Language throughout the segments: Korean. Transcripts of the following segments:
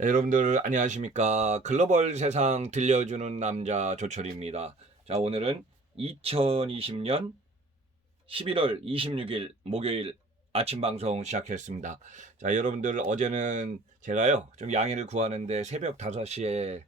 네, 여러분들 안녕하십니까. 글로벌 세상 들려주는 남자 조철입니다. 자, 오늘은 2020년 11월 26일 목요일 아침 방송 시작했습니다. 자, 여러분들 어제는 제가요 좀 양해를 구하는데 새벽 5시에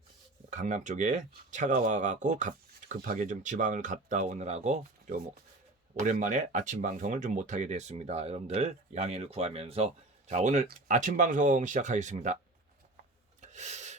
강남 쪽에 차가 와갖고 급하게 좀 지방을 갔다 오느라고 좀 오랜만에 아침 방송을 좀 못하게 됐습니다. 여러분들 양해를 구하면서 자, 오늘 아침 방송 시작하겠습니다.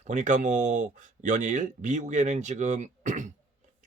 보니까 뭐 연일 미국에는 지금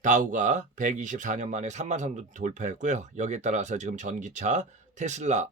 다우가 124년 만에 3만 선도 돌파했고요. 여기에 따라서 지금 전기차 테슬라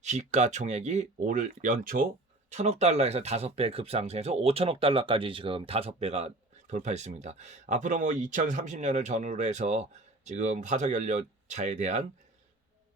시가총액이 올 연초 1,000억 달러에서 5배 급상승해서 5천억 달러까지 지금 5배가 돌파했습니다. 앞으로 뭐 2030년을 전후로 해서 지금 화석연료차에 대한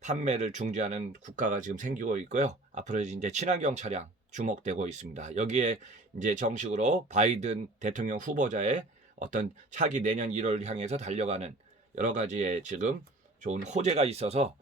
판매를 중지하는 국가가 지금 생기고 있고요. 앞으로 이제 친환경 차량 주목되고 있습니다. 여기에 이제 정식으로 바이든 대통령 후보자의 어떤 차기 내년 1월 향해서 달려가는 여러 가지의 지금 좋은 호재가 있어서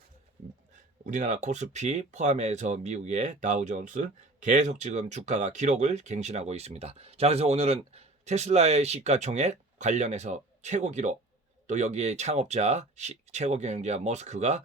우리나라 코스피 포함해서 미국의 다우존스 계속 지금 주가가 기록을 갱신하고 있습니다. 자, 그래서 오늘은 테슬라의 시가총액 관련해서 최고 기록, 또 여기에 창업자 최고 경영자 머스크가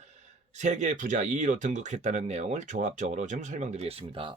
세계 부자 2위로 등극했다는 내용을 종합적으로 좀 설명드리겠습니다.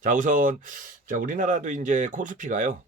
자, 우선 우리나라도 이제 코스피가요.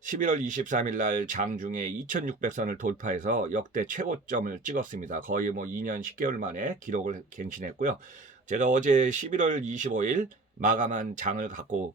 11월 23일 날 장중에 2600선을 돌파해서 역대 최고점을 찍었습니다. 거의 뭐 2년 10개월 만에 기록을 갱신했고요. 제가 어제 11월 25일 마감한 장을 갖고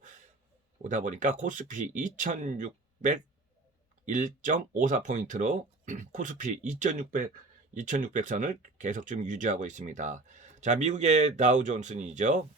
오다 보니까 코스피 2601.54포인트로 코스피 2600선을 계속 좀 유지하고 있습니다. 자, 미국의 다우존슨이죠.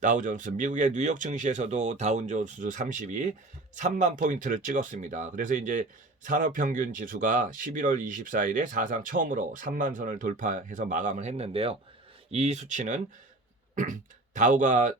다우존스 미국의 뉴욕 증시에서도 다우존스 30이 3만 포인트를 찍었습니다. 그래서 이제 산업평균 지수가 11월 24일에 사상 처음으로 3만 선을 돌파해서 마감을 했는데요. 이 수치는 다우가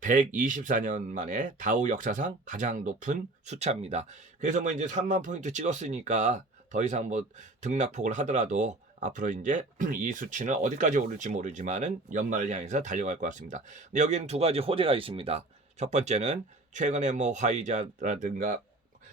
124년 만에 다우 역사상 가장 높은 숫자입니다. 그래서 뭐 이제 3만 포인트 찍었으니까 더 이상 뭐 등락폭을 하더라도 앞으로 이제 이 수치는 어디까지 오를지 모르지만은 연말을 향해서 달려갈 것 같습니다. 근데 여기는 두 가지 호재가 있습니다. 첫 번째는 최근에 뭐 화이자라든가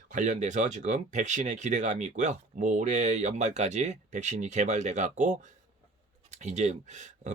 관련돼서 지금 백신의 기대감이 있고요. 뭐 올해 연말까지 백신이 개발돼 갖고 이제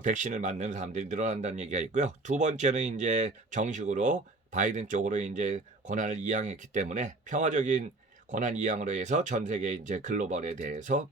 백신을 맞는 사람들이 늘어난다는 얘기가 있고요. 두 번째는 이제 정식으로 바이든 쪽으로 이제 권한을 이양했기 때문에 평화적인 권한 이양으로 해서 전 세계 이제 글로벌에 대해서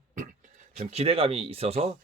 좀 기대감이 있어서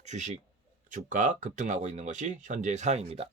주가 급등하고 있는 것이 현재 상황입니다.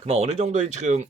그럼 어느 정도의 지금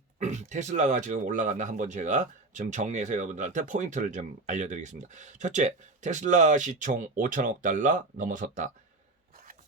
테슬라가 지금 올라갔나 한번 제가 좀 정리해서 여러분들한테 포인트를 좀 알려드리겠습니다. 첫째, 테슬라 시총 5천억 달러 넘어섰다.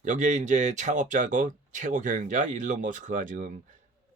여기에 이제 창업자고 최고 경영자 일론 머스크가 지금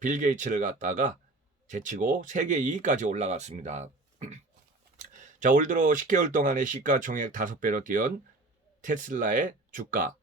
빌 게이츠를 갖다가 제치고 세계 2위까지 올라갔습니다. 자, 올 들어 10개월 동안의 시가총액 5배로 뛰어온 테슬라의 주가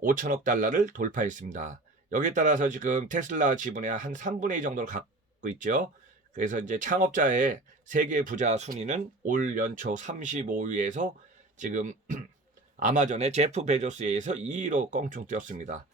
5천억 달러를 돌파했습니다. 여기에 따라서 지금 테슬라 지분의 한 3분의 2 정도를 갖고 있죠. 그래서 이제 창업자의 세계 부자 순위는 올 연초 35위에서 지금 아마존의 제프 베조스에 의해서 2위로 껑충 뛰었습니다.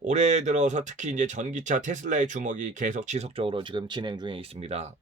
올해 들어서 특히 이제 전기차 테슬라의 주목이 계속 지속적으로 지금 진행 중에 있습니다.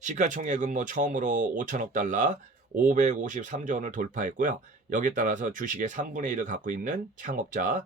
시가총액은 뭐 처음으로 5천억 달러, 553조 원을 돌파했고요. 여기에 따라서 주식의 3분의 1을 갖고 있는 창업자,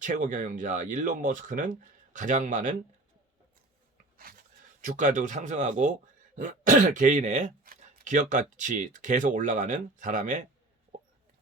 최고 경영자 일론 머스크는 가장 많은 주가도 상승하고 개인의 기업 가치 계속 올라가는 사람의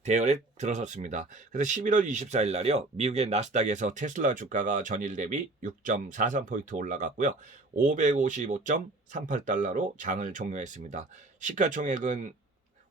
대열에 들어섰습니다. 그래서 11월 24일 날이요. 미국의 나스닥에서 테슬라 주가가 전일 대비 6.43포인트 올라갔고요. 555.38달러로 장을 종료했습니다. 시가총액은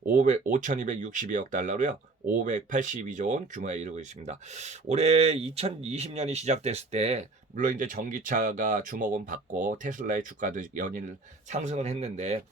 5,262억 달러로요. 582조 원 규모에 이르고 있습니다. 올해 2020년이 시작됐을 때 물론 이제 전기차가 주목은 받고 테슬라의 주가도 연일 상승을 했는데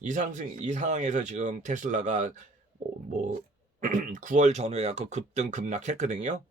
이 상황에서 지금 테슬라가 뭐 9월 전후에 그 급등 급락했거든요.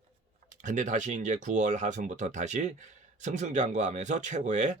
근데 다시 이제 9월 하순부터 다시 승승장구하면서 최고의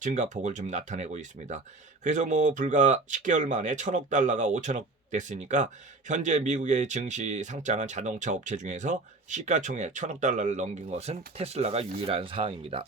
증가폭을 좀 나타내고 있습니다. 그래서 뭐 불과 10개월 만에 1,000억 달러가 5천억 됐으니까 현재 미국의 증시 상장한 자동차 업체 중에서 시가총액 1,000억 달러를 넘긴 것은 테슬라가 유일한 사항입니다.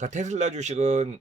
그러니까 테슬라 주식은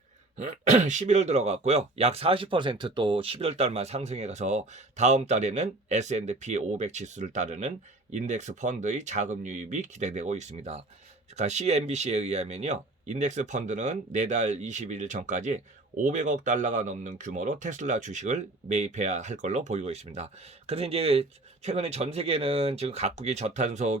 11월 들어갔고요. 약 40%또 11월 달만 상승해 가서 다음 달에는 S&P 500 지수를 따르는 인덱스 펀드의 자금 유입이 기대되고 있습니다. 그러니까 CNBC에 의하면요. 인덱스 펀드는 내달 21일 전까지 500억 달러가 넘는 규모로 테슬라 주식을 매입해야 할 걸로 보이고 있습니다. 그래서 이제 최근에 전 세계는 지금 각국의 저탄소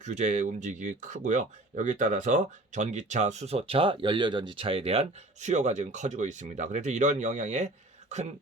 규제 움직임이 크고요. 여기에 따라서 전기차, 수소차, 연료전지차에 대한 수요가 지금 커지고 있습니다. 그래서 이런 영향에 큰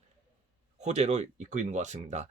호재로 있고 있는 것 같습니다.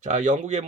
자, 영국의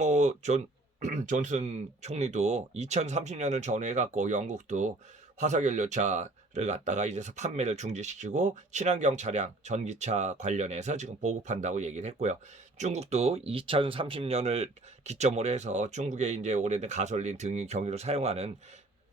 존슨 총리도 2030년을 전후해 갖고 영국도 화석연료차를 갖다가 이제서 판매를 중지시키고 친환경 차량, 전기차 관련해서 지금 보급한다고 얘기를 했고요. 중국도 2030년을 기점으로 해서 중국의 이제 오래된 가솔린 등의 경유를 사용하는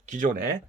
기존의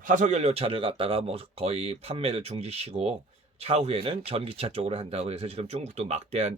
화석연료차를 갖다가 뭐 거의 판매를 중지시키고 차후에는 전기차 쪽으로 한다고 해서 지금 중국도 막대한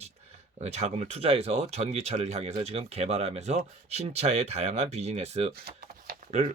자금을 투자해서 전기차를 향해서 지금 개발하면서 신차의 다양한 비즈니스를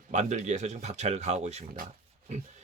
만들기 위해서 지금 박차를 가하고 있습니다.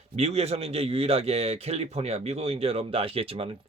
미국에서는 이제 유일하게 캘리포니아, 미국 이제 여러분도 아시겠지만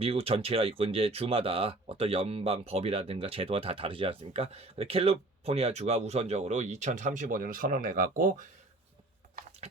미국 전체가 있고 이제 주마다 어떤 연방 법이라든가 제도가 다 다르지 않습니까? 캘리포니아 주가 우선적으로 2035년을 선언해 갖고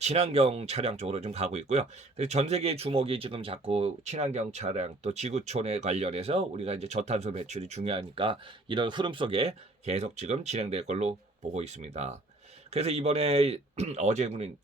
친환경 차량 쪽으로 좀 가고 있고요. 그래서 전 세계 주목이 지금 자꾸 친환경 차량 또 지구촌에 관련해서 우리가 이제 저탄소 배출이 중요하니까 이런 흐름 속에 계속 지금 진행될 걸로 보고 있습니다. 그래서 이번에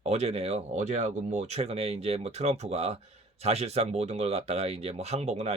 어제네요. 어제하고 뭐 최근에 이제 뭐 트럼프가 사실상 모든 걸 갖다가 이제 뭐 항복은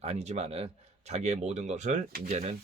아니지만은 자기의 모든 것을 이제는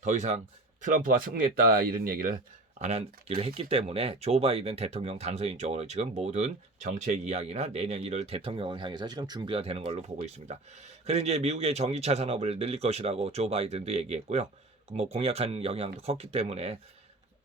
더 이상 트럼프가 승리했다 이런 얘기를 안 하기로 했기 때문에 조 바이든 대통령 당선인 쪽으로 지금 모든 정책 이야기나 내년 1월 대통령을 향해서 지금 준비가 되는 걸로 보고 있습니다. 그래서 이제 미국의 전기차 산업을 늘릴 것이라고 조 바이든도 얘기했고요. 뭐 공약한 영향도 컸기 때문에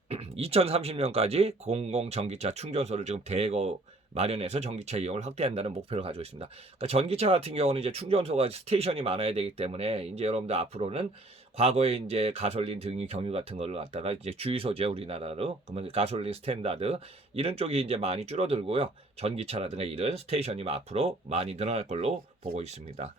2030년까지 공공 전기차 충전소를 지금 대거 마련해서 전기차 이용을 확대한다는 목표를 가지고 있습니다. 그러니까 전기차 같은 경우는 이제 충전소가 스테이션이 많아야 되기 때문에 이제 여러분들 앞으로는 과거에 이제 가솔린 등유 경유 같은 걸 갖다가 이제 주유소죠 우리나라로 그러면 가솔린 스탠다드 이런 쪽이 이제 많이 줄어들고요. 전기차라든가 이런 스테이션이 앞으로 많이 늘어날 걸로 보고 있습니다.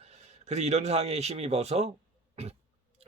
그래서 이런 상황에 힘입어서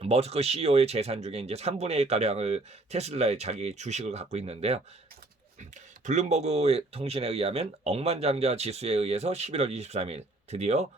머스크 CEO의 재산 중에 이제 3분의 1 가량을 테슬라의 자기 주식을 갖고 있는데요. 블룸버그 통신에 의하면 억만장자 지수에 의해서 11월 23일 드디어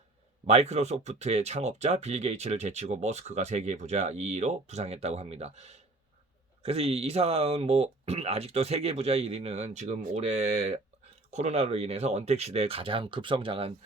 마이크로소프트의 창업자 빌 게이츠를 제치고 머스크가 세계 부자 2위로 부상했다고 합니다. 그래서 이 상황은 뭐 아직도 세계 부자 1위는 지금 올해 코로나로 인해서 언택 시대에 가장 급성장한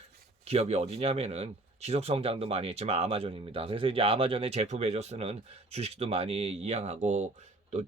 기업이 어디냐면은 지속 성장도 많이 했지만 아마존입니다. 그래서 이제 아마존의 제프 베조스는 주식도 많이 이양하고 또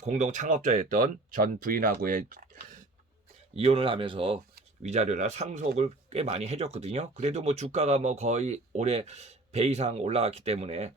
공동 창업자였던 전 부인하고의 이혼을 하면서 위자료나 상속을 꽤 많이 해줬거든요. 그래도 뭐 주가가 뭐 거의 올해 배 이상 올라갔기 때문에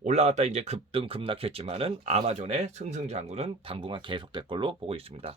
올라갔다 이제 급등 급락했지만은 아마존의 승승장구는 당분간 계속될 걸로 보고 있습니다.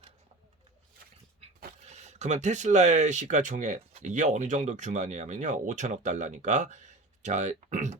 그러면 테슬라의 시가총액 이게 어느 정도 규모냐면요 5천억 달러니까 자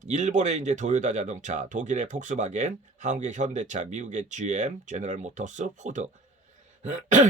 일본의 이제 도요타 자동차, 독일의 폭스바겐, 한국의 현대차, 미국의 GM, 제너럴 모터스, 포드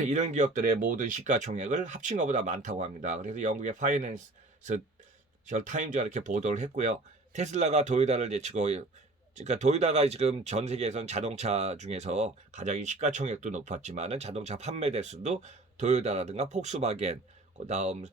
이런 기업들의 모든 시가총액을 합친 것보다 많다고 합니다. 그래서 영국의 파이낸스 타임즈가 이렇게 보도를 했고요. 테슬라가 도요타를 제치고 그러니까 도요타가 지금 전 세계에선 자동차 중에서 가장 시가총액도 높았지만은 자동차 판매 대수도 도요타라든가 폭스바겐 그다음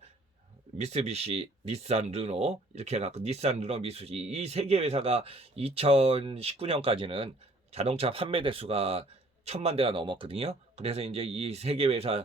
미쓰비시, 닛산, 르노 이렇게 해갖고 닛산, 르노, 미쓰비시 이 세 개 회사가 2019년까지는 자동차 판매 대수가 1,000만 대가 넘었거든요. 그래서 이제 이 세 개 회사를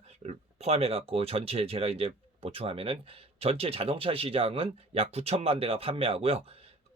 포함해갖고 전체 제가 이제 보충하면은 전체 자동차 시장은 약 9천만 대가 판매하고요.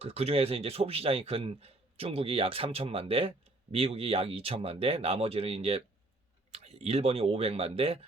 그 중에서 이제 소비 시장이 큰 중국이 약 3천만 대, 미국이 약 2천만 대, 나머지는 이제 일본이 500만 대,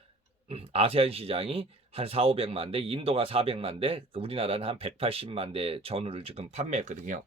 아세안 시장이 한 4, 500만 대, 인도가 400만 대, 우리나라는 한 180만 대 전후를 지금 판매했거든요.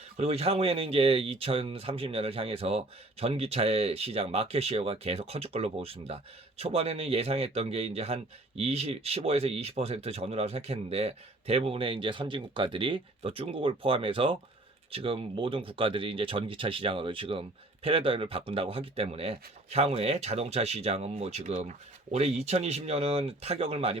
그리고 향후에는 이제 2030년을 향해서 전기차의 시장 마켓 시어가 계속 커질 걸로 보고 있습니다. 초반에는 예상했던 게 이제 한 15에서 20% 전후라고 생각했는데 대부분의 이제 선진 국가들이 또 중국을 포함해서 지금 모든 국가들이 이제 전기차 시장으로 지금 패러다임을 바꾼다고 하기 때문에 향후에 자동차 시장은 뭐 지금 올해 2020년은 타격을 많이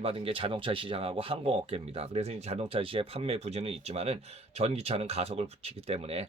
받은 게 자동차 시장하고 항공업계입니다. 그래서 이 자동차 시의 판매 부진은 있지만은 전기차는 가속을 붙이기 때문에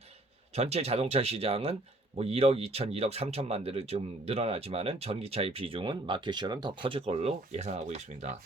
전체 자동차 시장은 뭐 1억 2천, 1억 3천만 대를 좀 늘어나지만은 전기차의 비중은 마켓시어는 더 커질 걸로 예상하고 있습니다.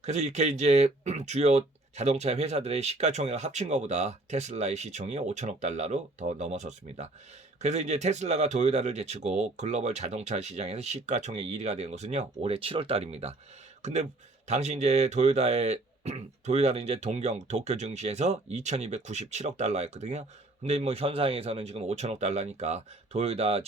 그래서 이렇게 이제 주요 자동차 회사들의 시가총액을 합친 것보다 테슬라의 시총이 5천억 달러로 더 넘어섰습니다. 그래서 이제 테슬라가 도요타를 제치고 글로벌 자동차 시장에서 시가총액 1위가 된 것은요, 올해 7월 달입니다. 근데 당시 이제 도요타는 이제 도쿄 증시에서 2,297억 달러였거든요. 근데 뭐 현상에서는 지금 5천억 달러니까 도요타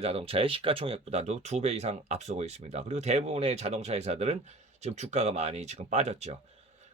자동차의 시가총액보다도 2배 이상 앞서고 있습니다. 그리고 대부분의 자동차 회사들은 지금 주가가 많이 지금 빠졌죠.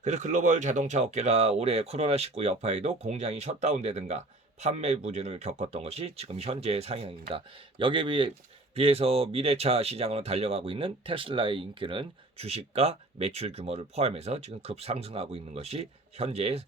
그래서 글로벌 자동차 업계가 올해 코로나19 여파에도 공장이 셧다운되든가 판매 부진을 겪었던 것이 지금 현재의 상황입니다. 여기에 비해서 미래차 시장으로 달려가고 있는 테슬라의 인기는 주식과 매출 규모를 포함해서 지금 급상승하고 있는 것이 현재의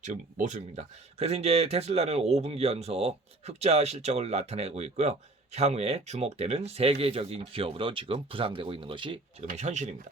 지금 모습입니다. 그래서 이제 테슬라는 5분기 연속 흑자 실적을 나타내고 있고요. 향후에 주목되는 세계적인 기업으로 지금 부상되고 있는 것이 지금의 현실입니다.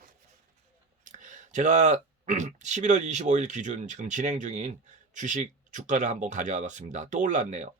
제가 11월 25일 기준 지금 진행 중인 주식 주가를 한번 가져와 봤습니다. 또 올랐네요.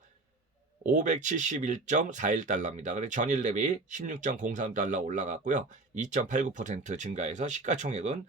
571.41달러입니다. 그래서 전일 대비 16.03달러 올라갔고요. 2.89% 증가해서 시가총액은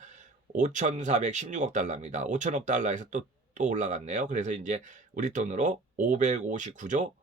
5,416억 달러입니다. 5천억 달러에서 또 올라갔네요. 그래서 이제 우리 돈으로 559조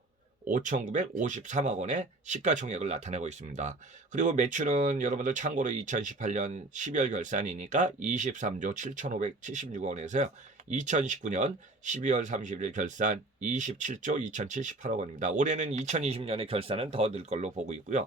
5,953억 원의 시가총액을 나타내고 있습니다. 그리고 매출은 여러분들 참고로 2018년 12월 결산이니까 23조 7,576억 원에서요. 2019년 12월 30일 결산 27조 2,078억 원입니다. 올해는 2020년의 결산은 더 늘 걸로 보고 있고요.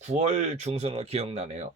9월 중순으로 기억나네요.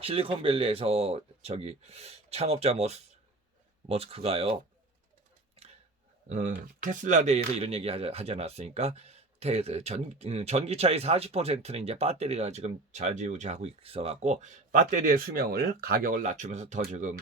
실리콘밸리에서 창업자 머스크가요. 테슬라에 대해서 이런 얘기 하지 않았으니까 전기차의 40%는 이제 배터리가 지금 좌지우지하고 있어갖고 배터리의 수명을 가격을 낮추면서 더 지금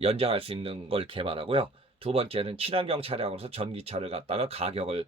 연장할 수 있는 걸 개발하고요. 두 번째는 친환경 차량으로서 전기차를 갖다가 가격을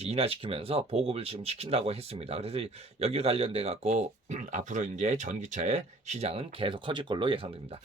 인하시키면서 보급을 지금 시킨다고 했습니다. 그래서 여기 관련돼 갖고 앞으로 이제 전기차의 시장은 계속 커질 걸로 예상됩니다.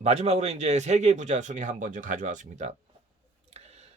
마지막으로 이제 세계 부자 순위 한번 좀 가져왔습니다.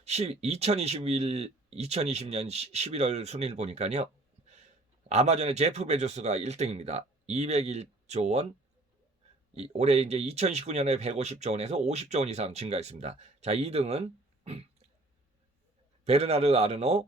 2020년 11월 순위를 보니까요. 아마존의 제프 베조스가 1등입니다. 201조 원. 올해 이제 2019년에 150조 원에서 50조 원 이상 증가했습니다. 자, 2등은 베르나르 아르노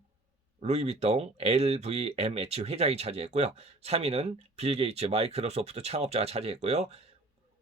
루이비통 LVMH 회장이 차지했고요. 3위는 빌 게이츠 마이크로소프트 창업자가 차지했고요.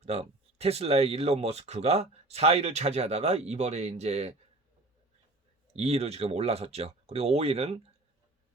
그다음 테슬라의 일론 머스크가 4위를 차지하다가 이번에 이제 2위로 지금 올라섰죠. 그리고 5위는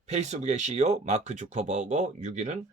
페이스북의 CEO 마크 주커버거, 6위는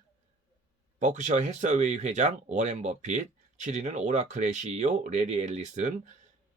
버크셔 해서웨이 회장 워렌 버핏, 7위는 오라클의 CEO 레리 앨리슨,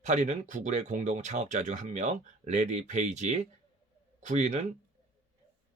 8위는 구글의 공동 창업자 중 한 명 레리 페이지, 9위는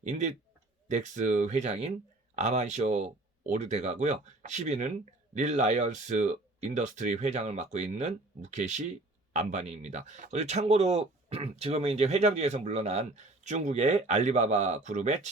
인디덱스 회장인 아만쇼 오르데가고요. 10위는 릴라이언스 인더스트리 회장을 맡고 있는 무케시 안바니입니다. 그리고 참고로 지금은 이제 회장직에서 물러난 중국의 알리바바 그룹의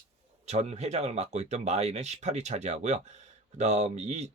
전 회장을 맡고 있던 마이는 18위 차지하고요. 그다음 이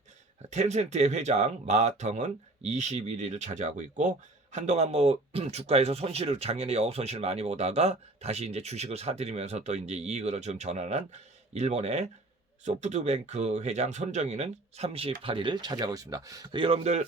텐센트의 회장 마하텅은 21위를 차지하고 있고, 한동안 뭐 주가에서 작년에 영업 손실을 많이 보다가 다시 이제 주식을 사들이면서 또 이제 이익으로 좀 전환한 일본의 소프트뱅크 회장 손정희는 38위를 차지하고 있습니다. 여러분들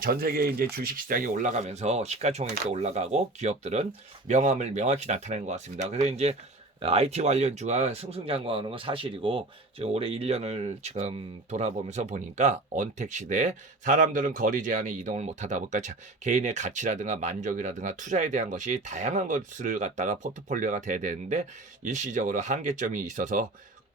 전 세계 이제 주식 시장이 올라가면서 시가총액도 올라가고 기업들은 명암을 명확히 나타낸 것 같습니다. 그래서 이제 IT 관련주가 승승장구하는 건 사실이고, 지금 올해 1년을 지금 돌아보면서 보니까 언택 시대에 사람들은 거리 제한에 이동을 못하다 보니까 개인의 가치라든가 만족이라든가 투자에 대한 것이 다양한 것을 갖다가 포트폴리오가 돼야 되는데 일시적으로 한계점이 있어서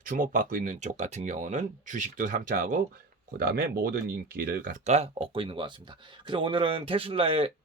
주목받고 있는 쪽 같은 경우는 주식도 상장하고 그 다음에 모든 인기를 갖다 얻고 있는 것 같습니다. 그래서 오늘은 테슬라의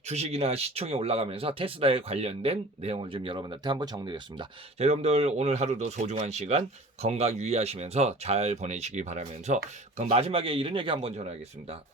주식이나 시총이 올라가면서 테슬라에 관련된 내용을 좀 여러분들한테 한번 정리했습니다. 여러분들 오늘 하루도 소중한 시간 건강 유의하시면서 잘 보내시기 바라면서 그럼 마지막에 이런 얘기 한번 전하겠습니다.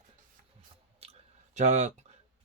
자,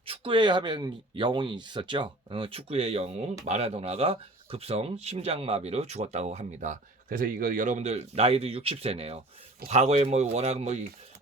축구에 하면 영웅이 있었죠. 축구의 영웅 마라도나가 급성 심장마비로 죽었다고 합니다. 그래서 이거 여러분들 나이도 60세네요. 과거에 뭐 워낙 뭐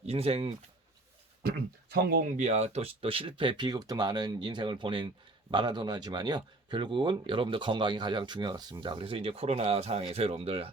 인생 성공비야 또 실패 비극도 많은 인생을 보낸 마라도나지만요. 결국은 여러분들 건강이 가장 중요했습니다. 그래서 이제 코로나 상황에서 여러분들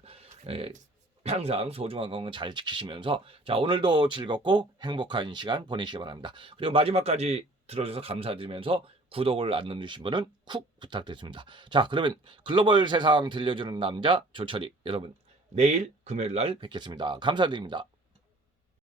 항상 소중한 건강 잘 지키시면서 자 오늘도 즐겁고 행복한 시간 보내시기 바랍니다. 그리고 마지막까지 들어줘서 감사드리면서 구독을 안 눌러주신 분은 쿡 부탁드립니다. 자 그러면 글로벌 세상 들려주는 남자 조철이 여러분 내일 금요일 날 뵙겠습니다. 감사드립니다.